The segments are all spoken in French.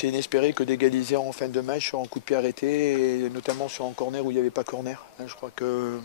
aussi inespéré que d'égaliser en fin de match sur un coup de pied arrêté, et notamment sur un corner où il n'y avait pas corner. Je crois que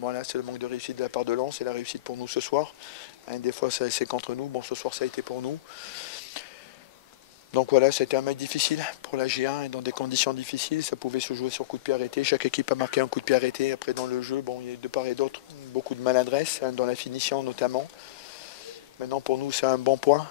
voilà, c'est le manque de réussite de la part de Lens et la réussite pour nous ce soir. Des fois c'est contre nous, bon ce soir ça a été pour nous. Donc voilà, c'était un match difficile pour la G1 et dans des conditions difficiles. Ça pouvait se jouer sur coup de pied arrêté. Chaque équipe a marqué un coup de pied arrêté. Après dans le jeu, bon, il y a de part et d'autre beaucoup de maladresse, dans la finition notamment. Maintenant pour nous c'est un bon point.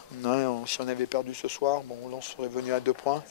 Si on avait perdu ce soir, bon, Lens serait venu à 2 points.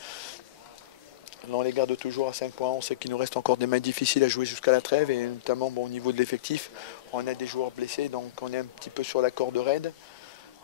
Là, on les garde toujours à 5 points. On sait qu'il nous reste encore des matchs difficiles à jouer jusqu'à la trêve. Et notamment bon, au niveau de l'effectif, on a des joueurs blessés. Donc on est un petit peu sur la corde raide.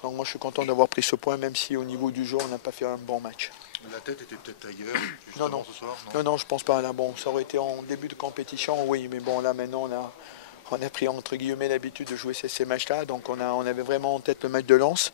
Donc moi je suis content d'avoir pris ce point, même si au niveau du jeu on n'a pas fait un bon match. La tête était peut-être ailleurs Non, non. ce soir, Non, je pense pas. Là, bon, ça aurait été en début de compétition, oui, mais bon, là maintenant on a pris entre guillemets l'habitude de jouer ces matchs-là. Donc on avait vraiment en tête le match de Lens.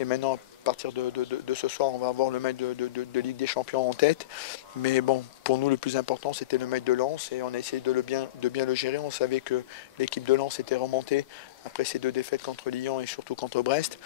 Et maintenant, à partir de ce soir, on va avoir le match de Ligue des Champions en tête. Mais bon, pour nous, le plus important, c'était le match de Lens. Et on a essayé de bien le gérer. On savait que l'équipe de Lens était remontée après ces 2 défaites contre Lyon et surtout contre Brest.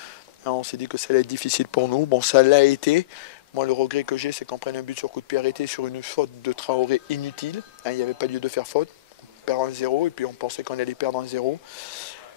Alors, on s'est dit que ça allait être difficile pour nous. Bon, ça l'a été. Moi, le regret que j'ai, c'est qu'on prenne un but sur coup de pied arrêté sur une faute de Traoré inutile. Il n'y avait pas lieu de faire faute. On perd 1-0 et puis on pensait qu'on allait perdre 1-0.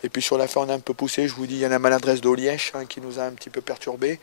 Et puis sur la fin, on a un peu poussé. Je vous dis, il y a la maladresse d'Olièche qui nous a un petit peu perturbés.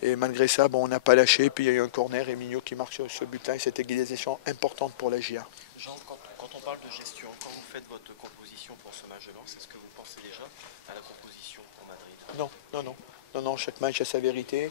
Et malgré ça, bon, on n'a pas lâché. Puis il y a eu un corner et Mignot qui marque ce but-là. Et cette égalisation importante pour la GIA. Jean, quand on parle de gestion, quand vous faites votre composition pour ce match de Lens, est-ce que vous pensez déjà à la composition pour Madrid? Non, chaque match a sa vérité.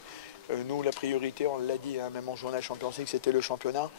Nous, la priorité, on l'a dit, même en jouant la Champions League, c'était le championnat.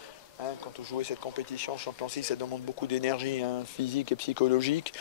Quand on jouait cette compétition, Champions League, ça demande beaucoup d'énergie physique et psychologique.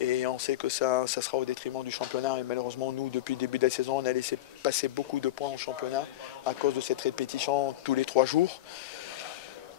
Et on sait que ça sera au détriment du championnat. Et malheureusement, nous, depuis le début de la saison, on a laissé passer beaucoup de points en championnat à cause de cette répétition tous les 3 jours.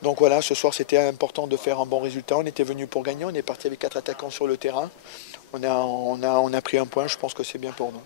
Donc voilà, ce soir, c'était important de faire un bon résultat. On était venu pour gagner. On est parti avec 4 attaquants sur le terrain. On a pris un point. Je pense que c'est bien pour nous.